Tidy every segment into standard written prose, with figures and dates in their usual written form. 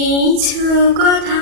কিছু কথা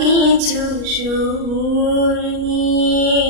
কিছু সুর নিয়ে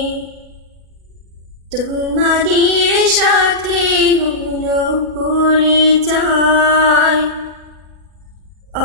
তোমাদের সাথে হলো পরিচয়।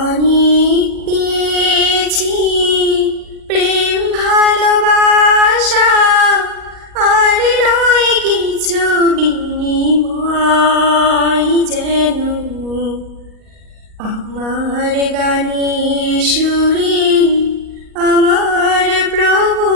অনেক পেয়েছি প্রেম ভালোবাসা, আর নয় কিছু বিনিময়। যেন আমার গানের সুরে আমার প্রভু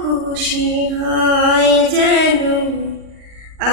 খুশি হয়। যেন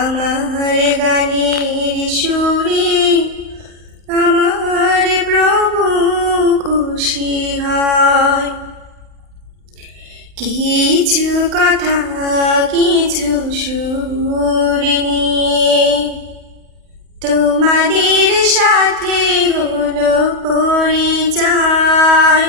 আমার গানের সুরে আমার প্রভু খুশি হয়। কিছু কথা কিছু সুর নিয়ে তোমাদের সাথে হলো পরিচয়।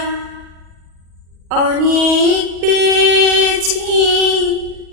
অনেক পেয়েছি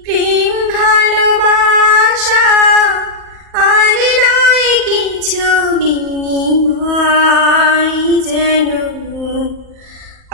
প্রেম ভালোবাসা, আর নয় কিছু বিনিময়। যেন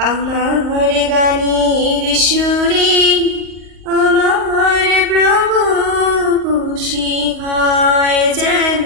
আমার গানের সুরে আমার প্রভু খুশি হয়। যেন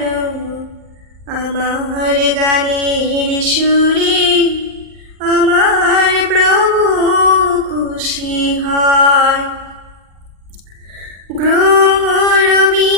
আমার গানের সুরে আমার প্রভু খুশি হয়। গ্রহরবি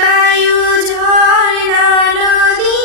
বায়ু ঝর্ণা নদী,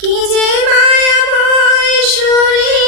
কি যে মায়াময় সুরে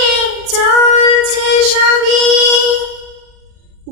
চলছে সবই।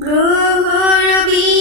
গ্রহরবি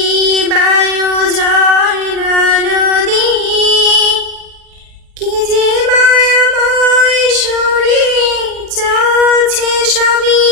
বায়ু ঝর্ণা নদী, কি যে মায়াময় সুরে চলছে সবই।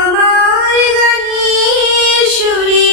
আমার গানের সুরে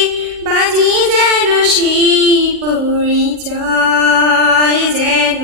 বাজি যেন সেই পরিচয়। যেন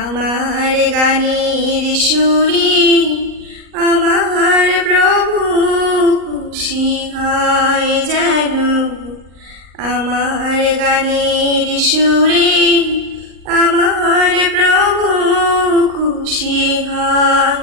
আমার গানের সুরে আমার প্রভু খুশি হয়। যেন আমার গানের সুরে আমার প্রভু খুশি হয়।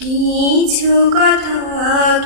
কিছু কথা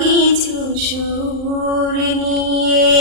কিছু সুর নিয়ে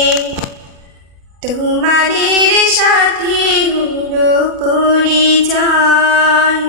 তোমাদের সাথে হলো পরিচয়।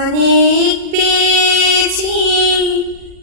অনেক পেয়েছি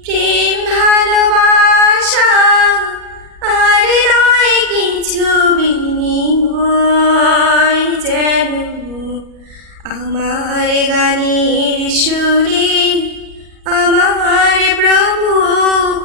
প্রেম ভালোবাসা, আর নয় কিছু বিনিময়। যেন আমার গানের সুরে আমার প্রভু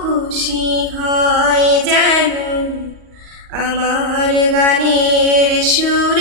খুশি হয়। যেন আমার গানের সুরে